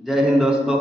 जय हिंद दोस्तों।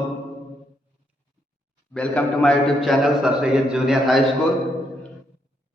Welcome to my YouTube channel sir Syed junior high school.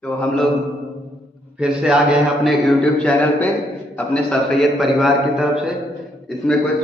तो हम लोग फिर से आ गए हैं अपने यूट्यूब चैनल पे अपने सर सैयद परिवार की तरफ से। इसमें कुछ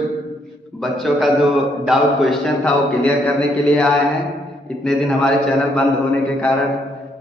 बच्चों का जो डाउट क्वेश्चन था वो क्लियर करने के लिए आए हैं। इतने दिन हमारे चैनल बंद होने के कारण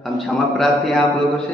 हम क्षमा प्रार्थी हैं आप लोगों से।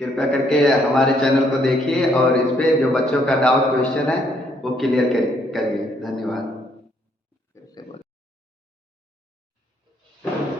कृपया करके हमारे चैनल को देखिए और इस पे जो बच्चों का डाउट क्वेश्चन है वो क्लियर करिए। धन्यवाद।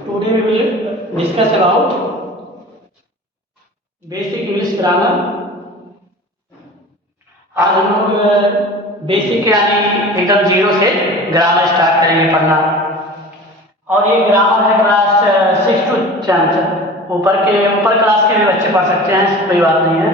Today we will discuss about basic English grammar। आज हम लोग बेसिक यानी एकदम जीरो से ग्रामर स्टार्ट करेंगे पढ़ना। और ये ग्रामर है क्लास 6 to 10। ऊपर क्लास के भी बच्चे पढ़ सकते हैं, कोई बात नहीं है।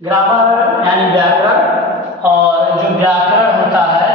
ग्रामर यानी व्याकरण, और जो व्याकरण होता है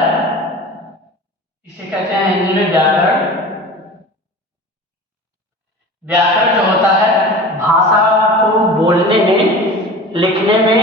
इसे कहते हैं हिंदी में व्याकरण। व्याकरण जो होता है भाषा को बोलने में, लिखने में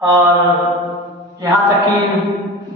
और यहाँ तक कि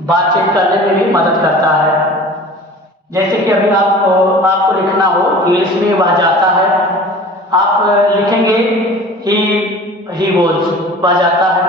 बातचीत करने में भी मदद करता है। जैसे कि अभी आपको लिखना हो इंग्लिश में वह जाता है, आप लिखेंगे ही बोल्स, वह जाता है।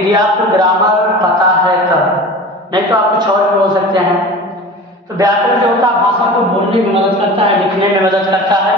यदि आपको ग्रामर पता है तब, नहीं तो आप कुछ और भी बोल सकते हैं। तो व्याकरण जो होता है भाषा को बोलने में मदद करता है, लिखने में मदद करता है।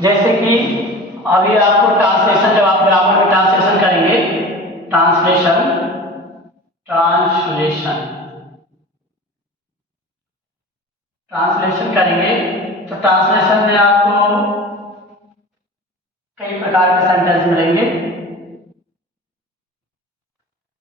जैसे कि अभी आपको ट्रांसलेशन, जब आप ग्रामर में ट्रांसलेशन करेंगे, ट्रांसलेशन करेंगे तो ट्रांसलेशन में आपको कई प्रकार के सेंटेंस मिलेंगे।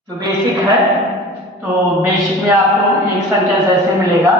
जो बेसिक है तो बेसिक में आपको एक सेंटेंस ऐसे मिलेगा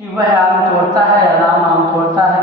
कि वह आम तोड़ता है या राम आम तोड़ता है।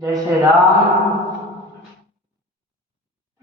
जैसे राम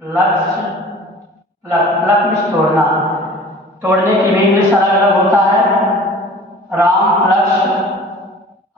प्लक मीन्स तोड़ना, तोड़ने की भी इंग्लिश अलग अलग होता है। राम प्लक्स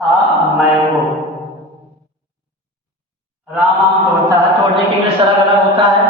आ मैंगो, राम आम तोड़ता है, तोड़ने की इंग्लिश अलग अलग होता है।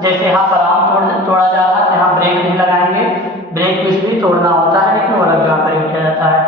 जैसे यहाँ पर आम तोड़ा जा रहा है तो यहाँ ब्रेक नहीं लगाएंगे, ब्रेक मीन्स भी तोड़ना होता है लेकिन वो अलग जगह पर किया जाता है।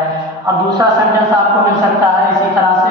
अब दूसरा सेंटेंस आपको मिल सकता है इसी तरह से,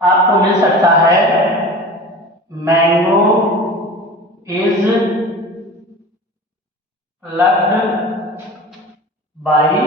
आपको मिल सकता है mango is plucked by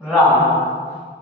Ram,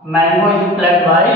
mango is plucked by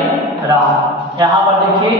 Ram. यहाँ पर देखिए,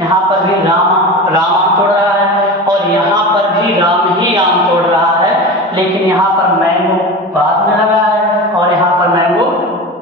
यहाँ पर भी राम आम तोड़ रहा है और यहाँ पर भी राम ही आम तोड़ रहा है, लेकिन यहाँ पर मैंगो बाद में लगा है और यहाँ पर मैंगो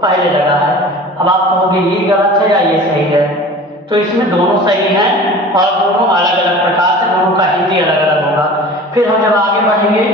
पहले लगा है। अब आप कहोगे ये गलत है या ये सही है, तो इसमें दोनों सही हैं और दोनों अलग अलग प्रकार से, दोनों का हिंदी अलग अलग होगा। फिर हम जब आगे बढ़ेंगे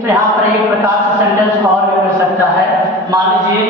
तो यहाँ पर एक प्रकार से सेंटेंस और भी मिल सकता है। मान लीजिए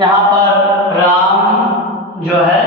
यहाँ पर राम जो है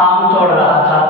आम तोड़ रहा था,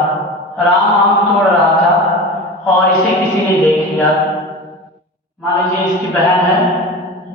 राम आम तोड़ रहा था और इसे किसी ने देख लिया। मान लीजिए इसकी बहन है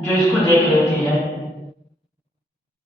जो इसको देख लेती है,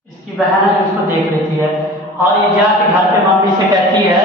इसकी बहन है जो इसको देख लेती है और ये जाके घर पे मम्मी से कहती है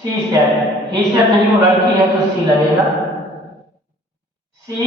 सी सेड, ही सेड नहीं, वो लड़की है तो सी लगेगा। सी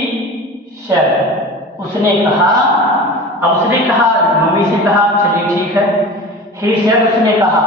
सेड, उसने कहा। अब उसने कहा, मम्मी से कहा, चलिए ठीक है। ही सेड, उसने कहा।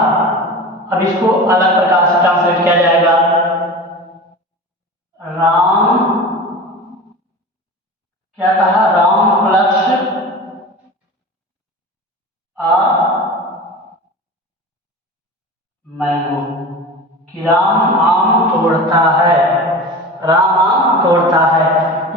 अब इसको अलग प्रकार से ट्रांसलेट किया जाएगा। राम क्या कहा, राम प्लक्स आ मैंगो, कि राम आम तोड़ता है, राम आम तोड़ता है।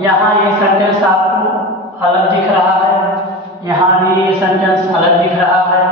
यहाँ ये सेंटेंस आपको अलग दिख रहा है, यहाँ भी ये सेंटेंस अलग दिख रहा है।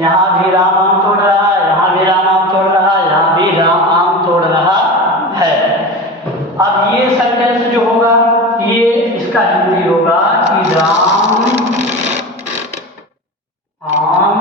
यहाँ भी राम आम तोड़ रहा है, यहाँ भी राम आम तोड़ रहा है, यहाँ भी राम आम तोड़ रहा है। अब ये सेंटेंस जो होगा ये इसका हिंदी होगा कि राम आम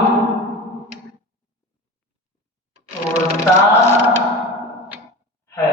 तोड़ता है,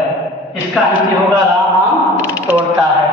इसका हिंदी होगा राम आम तोड़ता है।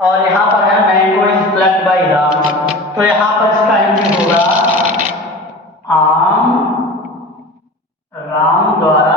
और यहाँ पर है mango is plucked by Ram, तो यहाँ पर इसका हिंदी होगा आम राम द्वारा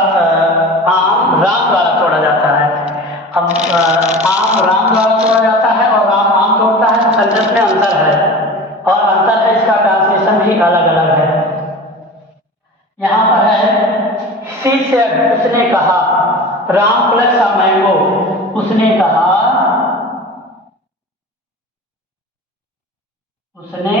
उसने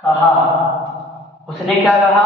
कहा, उसने क्या कहा?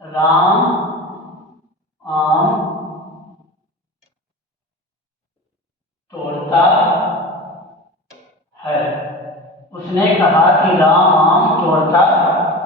राम आम तोड़ता है। उसने कहा कि राम आम तोड़ता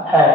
है।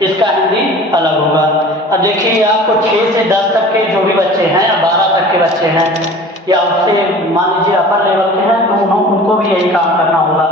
इसका हिंदी अलग होगा। अब देखिए, आपको 6 से 10 तक के जो भी बच्चे हैं या 12 तक के बच्चे हैं या उससे मान लीजिए अपर लेवल के हैं, तो उनको भी यही काम करना होगा।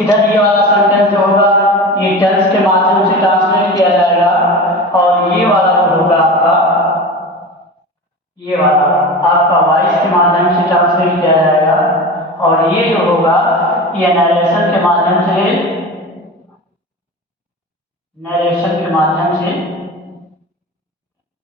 इधर ये वाला सेंटेंस जो होगा ये टेंस के माध्यम से ट्रांसलेट किया जाएगा, और ये वाला जो होगा आपका, ये वाला आपका वॉइस के माध्यम से ट्रांसलेट किया जाएगा, और ये जो होगा ये नरेशन के माध्यम से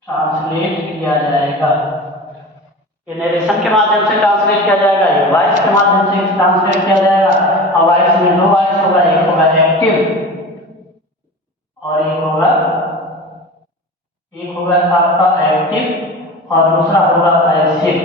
ट्रांसलेट किया जाएगा। ये नरेशन के माध्यम से ट्रांसलेट किया जाएगा, ये वॉइस के माध्यम से ट्रांसलेट किया जाएगा। और वॉइस में 2 वॉइस होगा, एक होगा एक्टिव और एक होगा आपका एक्टिव और दूसरा होगा पैसिव।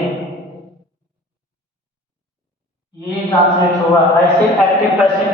ये ट्रांसलेट होगा पैसिव, एक्टिव, पैसिव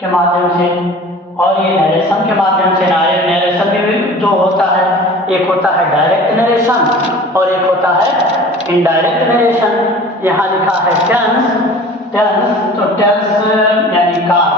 के माध्यम से। और ये नरेशन के माध्यम से। नरेशन में भी 2 होता है, एक होता है डायरेक्ट नरेशन और एक होता है इनडायरेक्ट नरेशन। यहाँ लिखा है टेंस, तो टेंस यानी काम,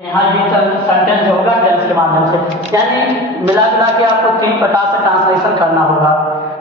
यहाँ ये सेंटेंस जो होगा टेंस के माध्यम से। यानी मिला के आपको 3 प्रकार से ट्रांसलेशन करना होगा।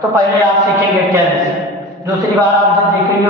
तो पहले आप सीखेंगे टेंस, दूसरी बार आप जब देखेंगे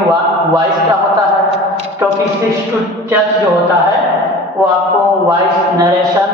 वॉइस क्या होता है, क्योंकि 6 to 10 जो होता है वो आपको वॉइस नरेशन,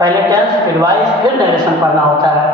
पहले टेंस फिर वॉइस फिर नरेशन पढ़ना होता है।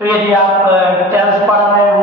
तो यदि आप टेंस पढ़ रहे हो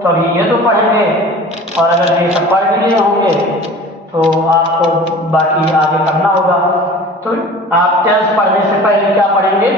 तो अभी ये 2 पढ़ेंगे, और अगर ये सब पढ़ भी लिए होंगे तो आपको बाकी आगे करना होगा। तो आप टेंस पढ़ने से पहले क्या पढ़ेंगे?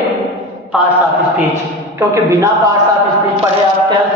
पार्ट्स ऑफ स्पीच, क्योंकि बिना पार्ट्स ऑफ स्पीच पढ़े आप टेंस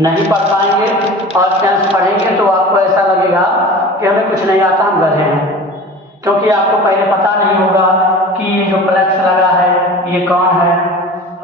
नहीं पढ़ पाएंगे। और टेंस पढ़ेंगे तो आपको ऐसा लगेगा कि हमें कुछ नहीं आता, हम गधे हैं, क्योंकि आपको पहले पता नहीं होगा कि ये जो प्लस लगा है ये कौन है।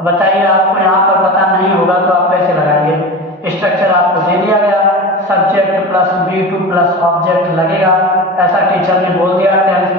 बताइए, आपको यहाँ पर पता नहीं होगा तो आप कैसे लगाएंगे? स्ट्रक्चर आपको दे दिया गया, subject plus V2 plus object लगेगा, ऐसा टीचर ने बोल दिया। टेंस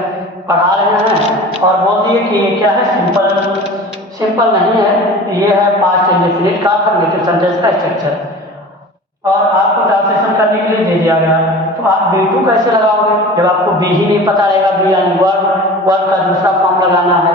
पढ़ा रहे हैं और बोल दिए कि ये क्या है, सिंपल नहीं है, ये है पास्ट इंडेफिनिट का अफर्मेटिव सेंटेंस का स्ट्रक्चर, और आपको ट्रांसलेशन करने के लिए दे दिया गया। तो आप V2 कैसे लगाओगे जब आपको B ही नहीं पता रहेगा? B यानी वर्ब का दूसरा फॉर्म लगाना है,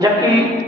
जबकि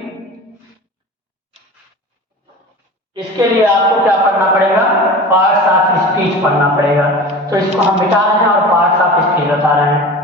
इसके लिए आपको क्या पढ़ना पड़ेगा? पार्ट्स ऑफ स्पीच पढ़ना पड़ेगा। तो इसको हम मिटा रहे हैं और पार्ट्स ऑफ स्पीच बता रहे हैं।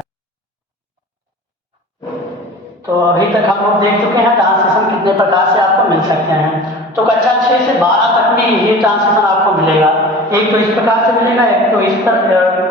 तो अभी तक हम लोग देख चुके हैं ट्रांसलेशन कितने प्रकार से आपको मिल सकते हैं। तो कक्षा 6 से 12 तक में ये ट्रांसलेशन आपको मिलेगा। एक तो इस प्रकार से मिलेगा, एक तो इस पर,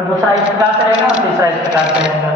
दूसरा इस प्रकार से रहेगा और तीसरा इस प्रकार से रहेगा।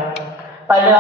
पहले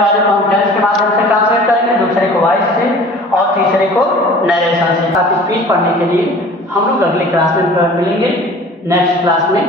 वाले को हम टेंस के माध्यम से ट्रांसलेट करेंगे, दूसरे को वॉइस से और तीसरे को नरेशन से। साथ स्पीच पढ़ने के लिए हम लोग अगली क्लास में मिलेंगे, नेक्स्ट क्लास में।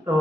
तो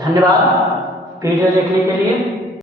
धन्यवाद वीडियो देखने के लिए।